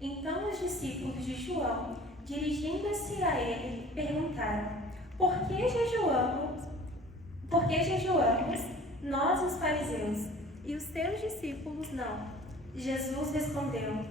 Então os discípulos de João, dirigindo-se a ele, perguntaram: Por que jejuamos nós os fariseus, e os teus discípulos não? Jesus respondeu: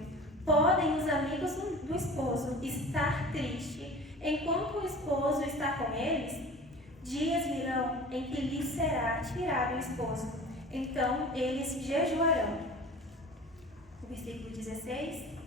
Podem os amigos do esposo estar tristes enquanto o esposo está com eles? Dias virão em que lhes será tirado o esposo, então eles jejuarão. O versículo 16: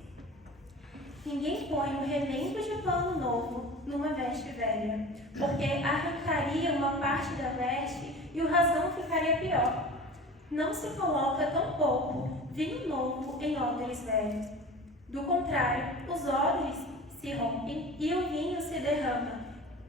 Ninguém põe um remendo de pano novo numa veste velha, porque arrancaria uma parte da veste e o rasgão ficaria pior. Não se coloca tampouco vinho novo em odres velhos. Do contrário, os odres se rompem e o vinho se derrama,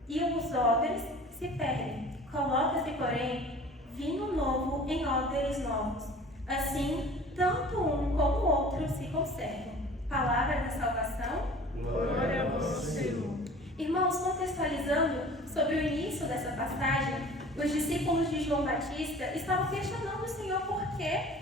e os odres se perdem. Coloca-se, porém, vinho novo em odres novos. Assim, tanto um como o outro se conservam. Palavra da salvação. Glória a vós, Senhor. Irmãos, contextualizando sobre o início dessa passagem, os discípulos de João Batista estavam questionando o Senhor por que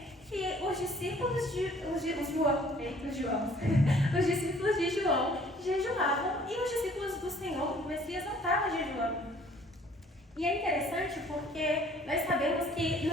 os discípulos de João jejuavam e os discípulos do Senhor, do Messias, não estavam jejuando. E é interessante porque nós sabemos que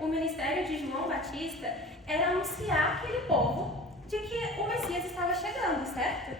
o ministério de João Batista era anunciar aquele povo de que o Messias estava chegando, certo?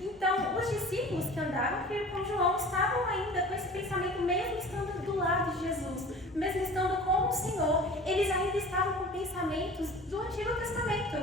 Então, os discípulos que andavam com João estavam ainda com esse pensamento, mesmo estando do lado de Jesus, mesmo estando com o Senhor, eles ainda estavam com pensamentos do Antigo Testamento.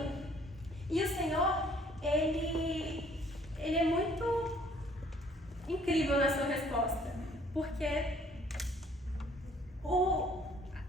E o Senhor, ele é muito incrível na sua resposta, porque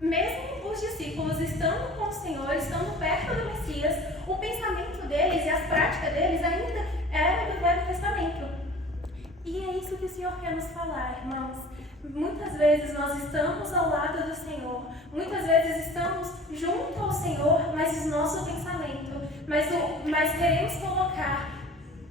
mesmo os discípulos estando com o Senhor, estando perto do Messias, o pensamento deles e as práticas deles ainda era do Velho Testamento. E é isso que o Senhor quer nos falar, irmãos. Muitas vezes nós estamos ao lado do Senhor, muitas vezes estamos junto ao Senhor, mas o nosso pensamento, mas queremos colocar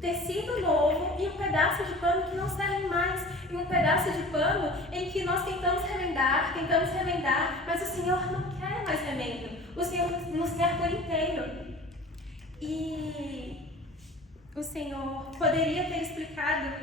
tecido novo e um pedaço de pano que não serve mais, e um pedaço de pano em que nós tentamos remendar, mas o Senhor não quer mais remendo, o Senhor nos quer por inteiro. E o Senhor poderia ter explicado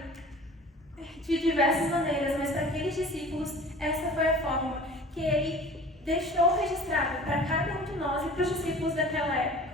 de diversas maneiras, mas para aqueles discípulos, essa foi a forma que Ele deixou registrado para cada um de nós e para os discípulos daquela época.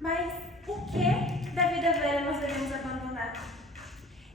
Mas o que da vida velha nós devemos abandonar?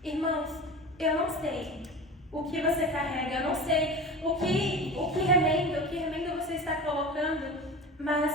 Irmãos, eu não sei o que você carrega, eu não sei o que remendo você está colocando, mas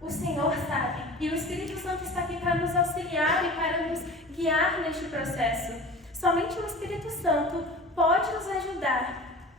o Senhor sabe. E o Espírito Santo está aqui para nos auxiliar e para nos guiar neste processo. Somente o Espírito Santo pode nos ajudar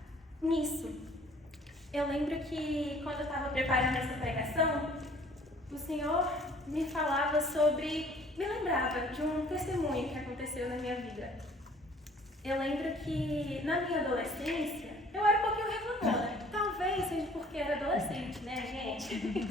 nisso. Eu lembro que quando eu estava preparando essa pregação, o Senhor me lembrava de um testemunho que aconteceu na minha vida. Eu lembro que na minha adolescência, eu era um pouquinho reclamona. Talvez seja porque era adolescente, né, gente?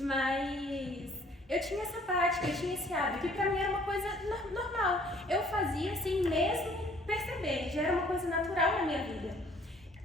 Mas eu tinha essa prática, eu tinha esse hábito, que pra mim era uma coisa normal. Eu fazia assim mesmo perceber, já era uma coisa natural na minha vida.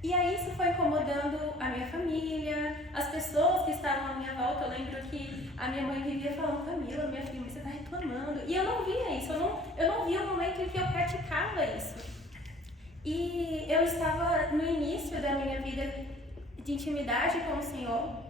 E aí isso foi incomodando a minha família, as pessoas que estavam à minha volta. Eu lembro que a minha mãe vivia falando: Camila, minha filha, você está reclamando. E eu não via isso, eu não via o momento em que eu praticava isso. E eu estava no início da minha vida de intimidade com o Senhor.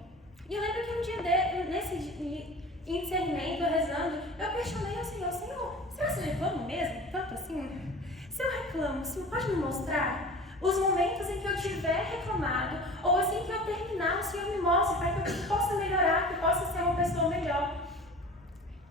E eu lembro que um dia nesse discernimento, rezando, eu questionei ao Senhor: Senhor, será que eu reclamo mesmo? Tanto assim? Se eu reclamo, o Senhor pode me mostrar os momentos em que eu tiver reclamado, ou assim que eu terminar, o Senhor me mostre para que eu possa melhorar, que eu possa ser uma pessoa melhor.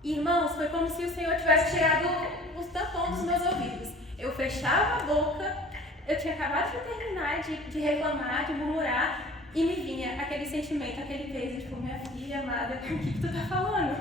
Irmãos, foi como se o Senhor tivesse tirado os tampões dos meus ouvidos. Eu fechava a boca, eu tinha acabado de terminar de reclamar, de murmurar, e me vinha aquele sentimento, aquele peso, tipo: minha filha amada, o que tu tá falando?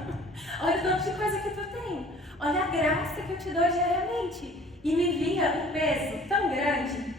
Olha o tanto de coisa que tu tem, olha a graça que eu te dou diariamente. E me vinha um peso tão grande.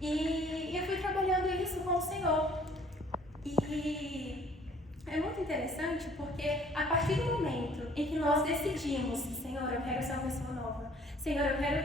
E eu fui trabalhando isso com o Senhor. E é muito interessante porque a partir do momento em que nós decidimos: Senhor, eu quero ser uma pessoa nova, Senhor, eu quero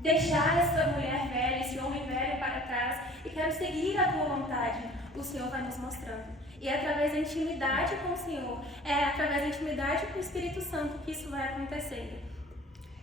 deixar essa mulher velha, esse homem velho para trás e quero seguir a tua vontade, o Senhor vai nos mostrando. E é através da intimidade com o Senhor, é através da intimidade com o Espírito Santo que isso vai acontecendo.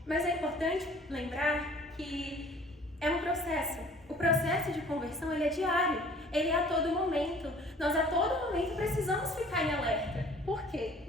Mas é importante lembrar que é um processo. O processo de conversão, ele é diário, ele é a todo momento. Nós a todo momento precisamos ficar em alerta. Por quê?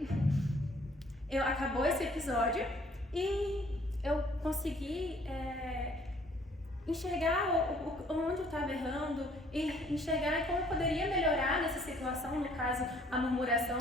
Acabou esse episódio e eu consegui enxergar onde eu estava errando e enxergar como eu poderia melhorar nessa situação, no caso, a murmuração.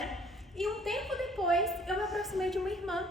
E um tempo depois, eu me aproximei de uma irmã,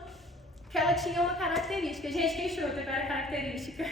que ela tinha uma característica. Gente, quem chuta qual era a característica?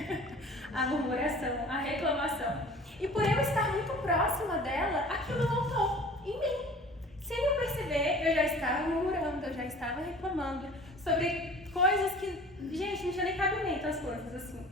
A murmuração, a reclamação. E por eu estar muito próxima dela, aquilo voltou em mim. Sem eu perceber, eu já estava murmurando, eu já estava reclamando sobre coisas que, gente, não tinha nem cabimento as coisas, assim.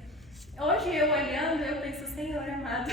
Hoje, eu olhando, eu penso, Senhor amado,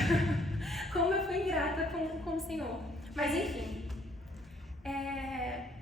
como eu fui ingrata com o Senhor. Mas, enfim,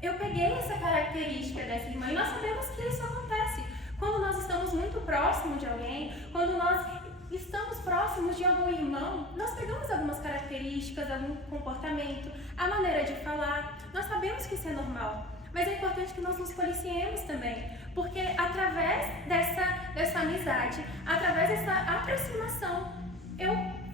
eu peguei essa característica dessa irmã e nós sabemos que isso acontece. Quando nós estamos muito próximos de alguém, quando nós estamos próximos de algum irmão, nós pegamos algumas características, algum comportamento, a maneira de falar. Nós sabemos que isso é normal, mas é importante que nós nos policiemos também, porque através dessa amizade, através dessa aproximação, eu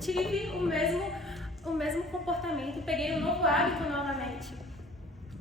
tive o mesmo comportamento, peguei um novo hábito novamente.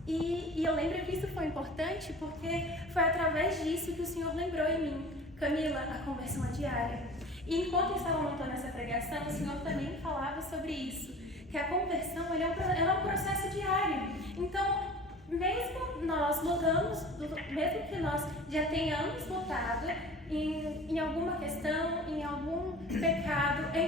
E eu lembro que isso foi importante porque foi através disso que o Senhor lembrou em mim, Camila, a conversão é diária. E enquanto eu estava montando essa pregação, o Senhor também falava sobre isso, que a conversão ela é um processo diário. Então, mesmo nós lutamos, mesmo que nós já tenhamos lutado em alguma questão, em algum pecado, é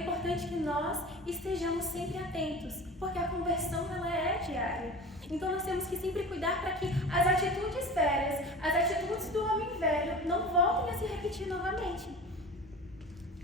importante que nós estejamos sempre atentos, porque a conversão ela é diária. Então nós temos que sempre cuidar para que as atitudes velhas, as atitudes do homem velho não voltem a se repetir novamente.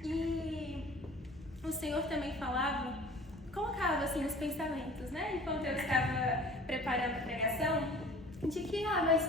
E o Senhor também colocava assim os pensamentos, né? Enquanto eu estava preparando a pregação, de que, mas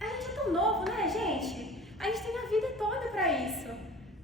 a gente é tão novo, né, gente? A gente tem a vida toda para isso.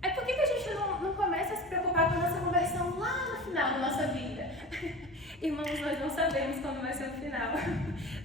Aí por que a gente não começa a se preocupar com a nossa conversão lá no final da nossa vida? Irmãos, nós não sabemos quando vai ser o final.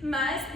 Mas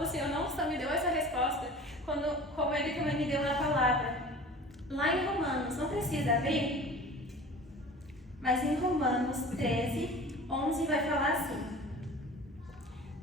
o Senhor não só me deu essa resposta, como Ele também me deu na palavra. Lá em Romanos, não precisa abrir, mas em Romanos 13, 11 vai falar assim.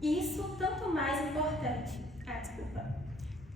Isso tanto mais importante.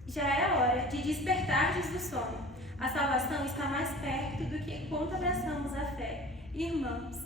Já é hora de despertardes do sono. A salvação está mais perto do que quando abraçamos a fé. Irmãos,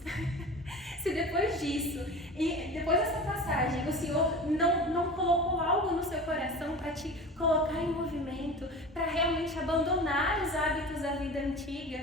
se depois disso, e depois dessa passagem, o Senhor não colocou algo no seu coração para te colocar em movimento, para realmente abandonar os hábitos da vida antiga,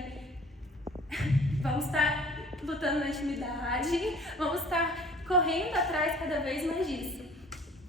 vamos estar lutando na intimidade, vamos estar correndo atrás cada vez mais disso.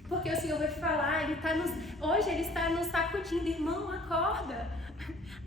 Porque o Senhor vai falar, hoje Ele está nos sacudindo, irmão, acorda,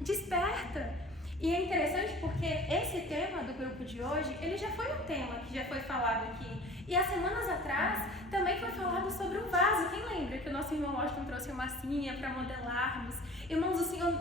desperta. E é interessante porque esse tema do grupo de hoje, ele já foi um tema que já foi falado aqui. E há semanas atrás também foi falado sobre o vaso. Quem lembra que o nosso irmão Washington trouxe uma massinha para modelarmos? Irmãos, o Senhor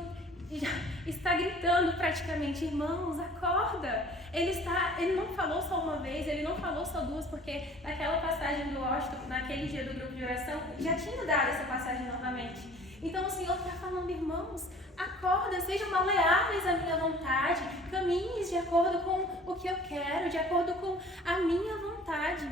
já está gritando praticamente, irmãos, acorda. Ele não falou só uma vez, ele não falou só duas, porque naquela passagem do Washington, naquele dia do grupo de oração, já tinha dado essa passagem novamente. Então o Senhor está falando, irmãos, acorda, sejam maleáveis à minha vontade, caminhes de acordo com o que eu quero, de acordo com a minha vontade.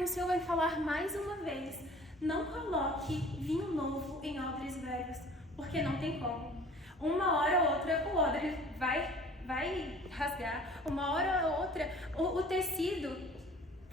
O Senhor vai falar mais uma vez, não coloque vinho novo em odres velhos, porque não tem como. Uma hora ou outra o odre vai rasgar, uma hora ou outra o tecido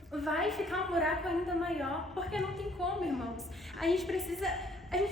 vai ficar um buraco ainda maior, porque não tem como, irmãos. A gente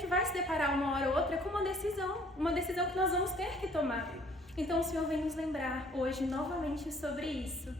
vai se deparar uma hora ou outra com uma decisão que nós vamos ter que tomar. Então o Senhor vem nos lembrar hoje novamente sobre isso.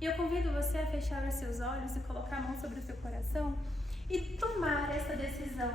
E eu convido você a fechar os seus olhos e colocar a mão sobre o seu coração e tomar essa decisão